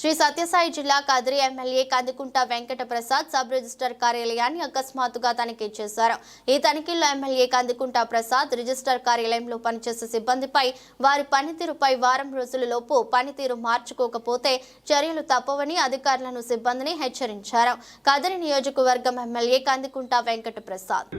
శ్రీ సత్యసాయి జిల్లా Kadiri MLA Kandikunta Venkata Prasad sub register కార్యాలయాన్ని అకస్మాత్తుగా తనిఖీ చేశారు. ఈ తనిఖీల్లో ఎమ్మెల్యే కందికుంట ప్రసాద్ రిజిస్టర్ కార్యాలయంలో పనిచేసే సిబ్బందిపై వారి పనితీరుపై వారం రోజులలోపు పనితీరు మార్చుకోకపోతే చర్యలు తప్పవని అధికారులను సిబ్బందిని హెచ్చరించారు. కదిరి నియోజకవర్గం ఎమ్మెల్యే కందికుంట వెంకట ప్రసాద్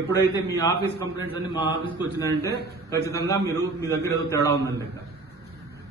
ఎప్పుడైతే మీ ఆఫీస్ కంప్లైంట్స్ అన్ని మా ఆఫీస్కి వచ్చినాయంటే ఖచ్చితంగా మీ దగ్గర ఏదో తేడా ఉందని లెక్క.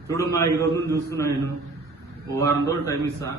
చూడమ్మా, ఈ రోజు చూస్తున్నా నేను ఓ వారం రోజులు టైం ఇస్తా.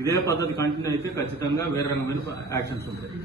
ఇదే పద్ధతి కంటిన్యూ అయితే ఖచ్చితంగా వేరే రకమైన యాక్షన్స్ ఉంటాయి.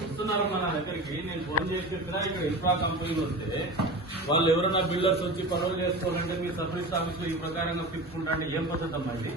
వస్తున్నారమ్మా నా దగ్గరికి, నేను ఫోన్ చేసి చెప్పినా ఇక్కడ ఇన్ఫ్రా కంపెనీలు వస్తే వాళ్ళు ఎవరైనా బిల్డర్స్ వచ్చి పనులు చేసుకోవాలంటే మీ సబ్ రిజిస్టర్ ఆఫీస్ లో ఈ ప్రకారంగా తిప్పుకుంటా అంటే ఏం పద్ధతి అమ్మా ఇది?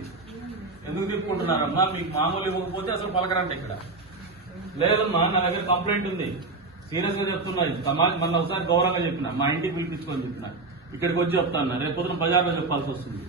ఎందుకు తిప్పుకుంటున్నారమ్మా? మీకు మామూలు ఇవ్వకపోతే అసలు పలకరండి ఇక్కడ. లేదమ్మా, నా దగ్గర కంప్లైంట్ ఉంది, సీరియస్ గా చెప్తున్నా. మొన్న ఒకసారి గౌరవంగా చెప్పిన, మా ఇంటికి పిలిపించుకొని చెప్పిన, ఇక్కడికి వచ్చి చెప్తాను. రేపు పొద్దున బజార్లో చెప్పాల్సి వస్తుంది,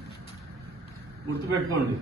గుర్తుపెట్టుకోండి.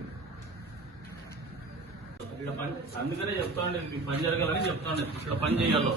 అందుకనే చెప్తాండి, మీకు పని జరగాలని చెప్తాండి. ఇక్కడ పని చేయాలి.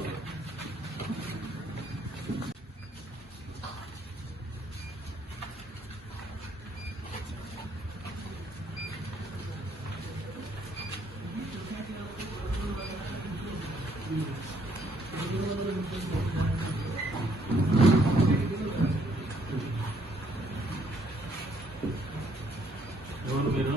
ఎవరు మీరు?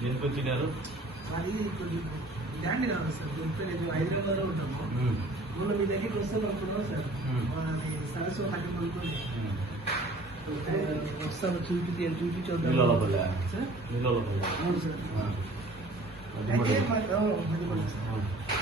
దేనికి వచ్చినారు? ల్యాండ్ కావాలి సార్, హైదరాబాద్ లో ఉంటాము. మొన్న మీ దగ్గరికి వస్తాను సార్, సరస్సు పట్టి కొనుక్కోండి వస్తాను, చూపించొద్దాం సార్. అవును సార్,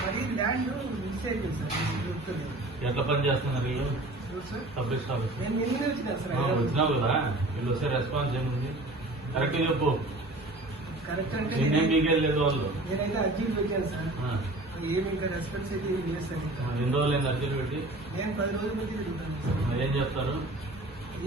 మరి ల్యాండ్ మిస్ అయిపోయింది సార్. ఎట్లా పని చేస్తున్నారు వీళ్ళు? నేను నిన్నే వచ్చినా సార్. వచ్చినావు కదా, వీళ్ళు వస్తే రెస్పాన్స్ ఏముంది? కరెక్ట్ చెప్పు. కరెక్ట్ అంటే నేనేం మీకే లేదు. వాళ్ళు నేనైతే అర్జీలు పెట్టాను సార్, ఏమి ఇంకా రెస్పాన్స్ అయితే ఏం చేస్తాను. ఎన్ని రోజులు అర్జీలు పెట్టి? నేను 10 రోజుల మధ్య తిరుగుతాను సార్. ఏం చెప్తారు?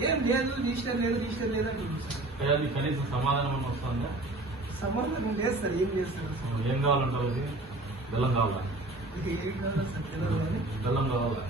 ఏం లేదు, రిజిస్టర్ లేదు అంటున్నాను సార్. కనీసం సమాధానం వస్తుందా? సమాధానం లేదు సార్. ఏం చేస్తారు? ఏం కావాలంటారు? ఇది బెల్లం కావాలా? ఏం కావాలా సార్? తెలియదు కానీ బెల్లం కావాలా?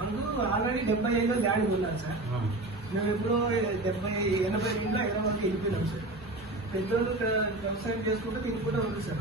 మనకు ఆల్రెడీ 75లో ల్యాండ్ కొన్నాను సార్. మేము ఎప్పుడో 80 హైదరాబాద్కి వెళ్ళిపోయినాం సార్. పెద్దోళ్ళు వ్యవసాయం చేసుకుంటే దీనికి కూడా ఉంది సార్.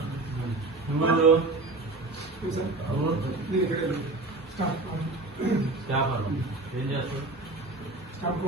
ఏం చేస్తారు? స్టాంప్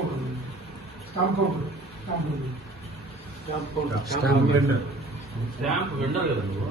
వెండర్ కదా నువ్వు?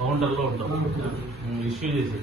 కౌంటర్ లో ఉంటావు, ఇష్యూ చేసి.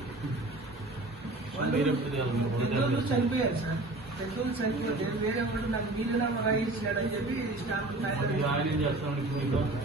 పెద్దోళ్ళు చనిపోయారు సార్. పెద్దోళ్ళు చనిపోయారు, వేరే వాడు నాకు వీలునామా రాయించాడని చెప్పి స్టాంప్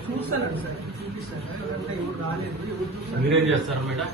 చూస్తానండి సార్, చూపిస్తాను. ఎవరు రాలేదు, ఎవరు చూస్తారు. మీరేం చేస్తారు మేడం?